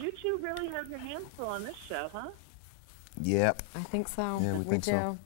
you two really have your hands full on this show, huh? Yep. I think so. Yeah, we think do. so.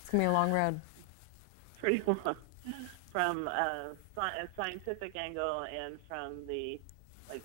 It's going to be a long road. Pretty long. From a scientific angle and from the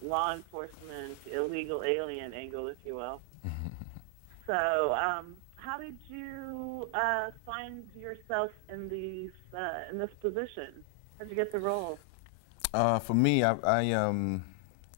law enforcement, illegal alien angle, if you will. So, how did you find yourself in this position? How did you get the role? For me, I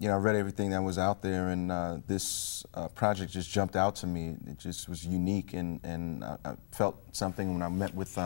read everything that was out there, and this project just jumped out to me. It just was unique, and I felt something when I met with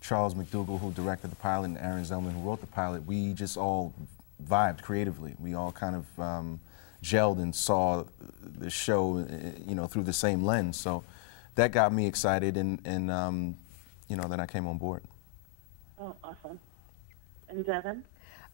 Charles McDougall, who directed the pilot, and Aaron Zellman, who wrote the pilot. We just all vibed creatively. We all kind of gelled and saw the show, through the same lens. So that got me excited, and then I came on board. Oh, awesome. And Devin?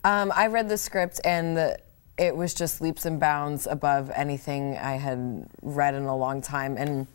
I read the script, and it was just leaps and bounds above anything I had read in a long time. And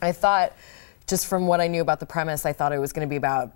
I thought, just from what I knew about the premise, I thought it was going to be about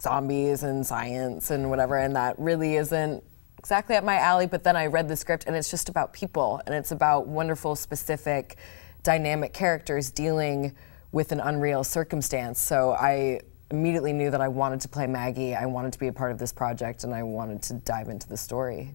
zombies and science and whatever, and that really isn't exactly up my alley. But then I read the script, and it's just about people, and it's about wonderful, specific, dynamic characters dealing with an unreal circumstance. So I immediately knew that I wanted to play Maggie, I wanted to be a part of this project, and I wanted to dive into the story.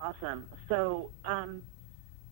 Awesome. So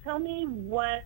tell me what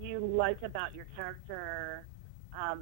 you like about your character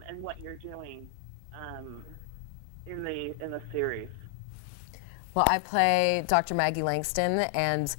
and what you're doing in the series. Well, I play Dr. Maggie Langston, and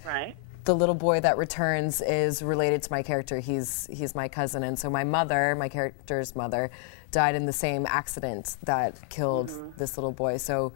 the little boy that returns is related to my character. He's my cousin, and so my mother, my character's mother, died in the same accident that killed this little boy. So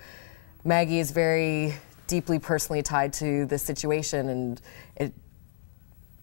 Maggie is very deeply personally tied to this situation, and it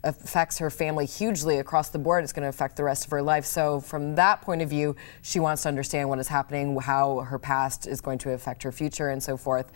affects her family hugely across the board. It's going to affect the rest of her life. So from that point of view, she wants to understand what is happening, how her past is going to affect her future, and so forth.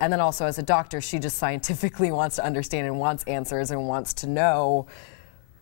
And then also as a doctor, she just scientifically wants to understand and wants answers and wants to know,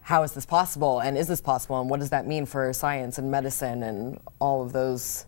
how is this possible, and is this possible, and what does that mean for science and medicine and all of those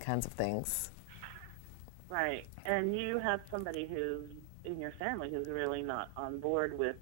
kinds of things. Right. And you have somebody who's in your family who's really not on board with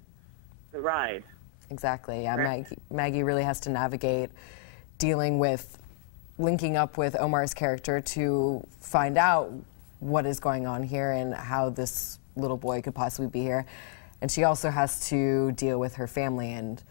the ride. Exactly. Yeah, Maggie really has to navigate dealing with linking up with Omar's character to find out what is going on here and how this little boy could possibly be here. And she also has to deal with her family and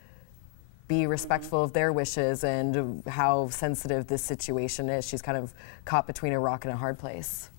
be respectful of their wishes and how sensitive this situation is. She's kind of caught between a rock and a hard place.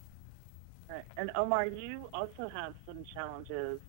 Right. And Omar, you also have some challenges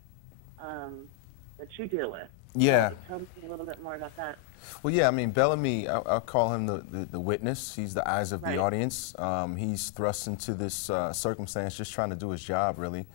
that you deal with. Yeah. Tell me a little bit more about that. Well, yeah, I mean, Bellamy, I'll call him the witness. He's the eyes of the audience. He's thrust into this circumstance just trying to do his job, really.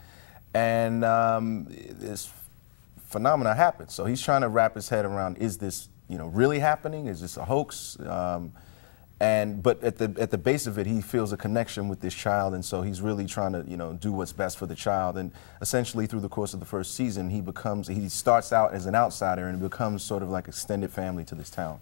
And this phenomena happens. So he's trying to wrap his head around, is this, really happening? Is this a hoax? But at the base of it, he feels a connection with this child, and so he's really trying to, do what's best for the child. And essentially, through the course of the first season, he starts out as an outsider and becomes sort of like extended family to this town.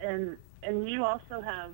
And you also have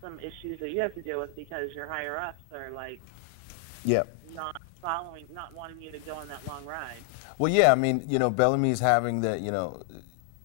some issues that you have to deal with because your higher ups are not wanting you to go on that long ride. Well, yeah, I mean, Bellamy's having that,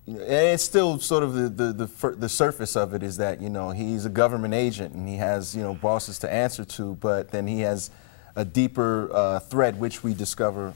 it's still sort of the surface of it is that, he's a government agent and he has, bosses to answer to, but then he has a deeper thread, which we discover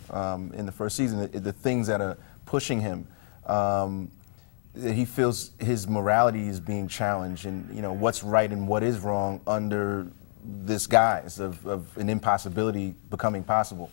in the first season, the things that are pushing him. He feels his morality is being challenged and, what's right and what is wrong under this guise of an impossibility becoming possible.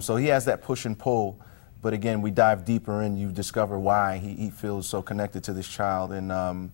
So he has that push and pull. But again, we dive deeper and you discover why he feels so connected to this child. And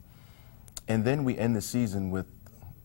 then we end the season with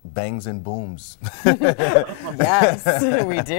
bangs and booms. Yes, we do.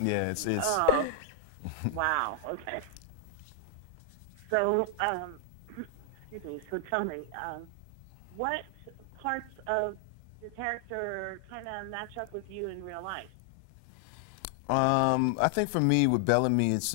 Yeah, it's... Oh, wow, okay. So, excuse me, so tell me, what parts of your character kind of match up with you in real life? I think for me with Bellamy, it's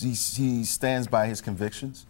he stands by his convictions.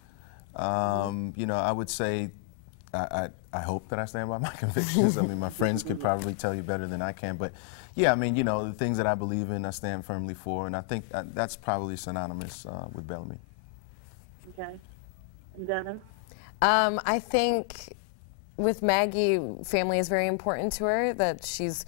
I would say I hope that I stand by my convictions. I mean, my friends could probably tell you better than I can, but yeah, I mean, you know, the things that I believe in, I stand firmly for, and I think that's probably synonymous with Bellamy. Okay. And Devin? I think with Maggie, family is very important to her, that she's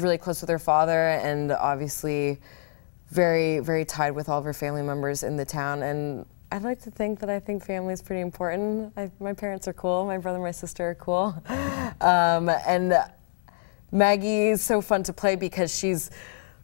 really close with her father and obviously very, very tied with all of her family members in the town. And I'd like to think that I think family is pretty important. My parents are cool. My brother and my sister are cool. And Maggie is so fun to play because she's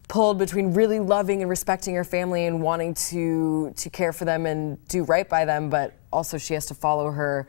pulled between really loving and respecting her family and wanting to care for them and do right by them, but also she has to follow her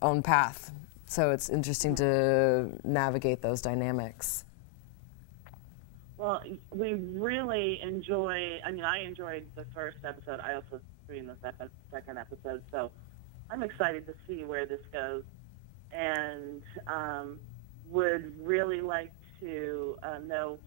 own path. So it's interesting to navigate those dynamics. Well, we really enjoy, I mean, I enjoyed the first episode. I also screened the second episode, so I'm excited to see where this goes. And would really like to know,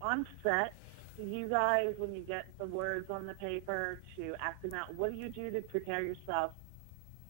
on set, do you guys, when you get the words on the paper to act them out, what do you do to prepare yourself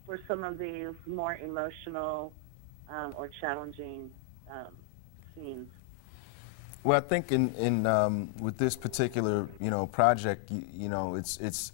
for some of these more emotional or challenging scenes? Well, I think in with this particular, you know, project, you know, it's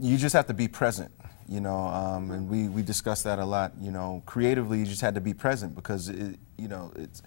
you just have to be present, you know, and we discussed that a lot. You know, creatively, you just had to be present because you know, it's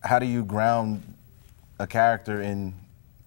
how do you ground a character in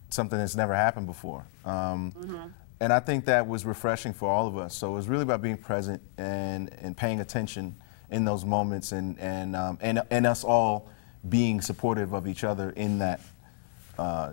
something that's never happened before? And I think that was refreshing for all of us. So it was really about being present and paying attention in those moments, and us all being supportive of each other in that,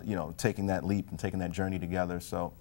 you know, taking that leap and taking that journey together. So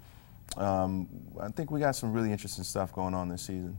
I think we got some really interesting stuff going on this season.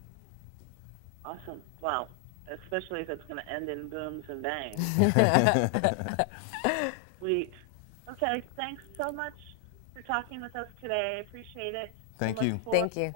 Awesome. Well, especially if it's going to end in booms and bangs. Sweet. Okay, thanks so much for talking with us today. I appreciate it. Thank you. Thank you.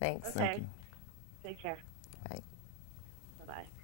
Thanks. Okay. Thank you. Take care. Bye. Bye-bye.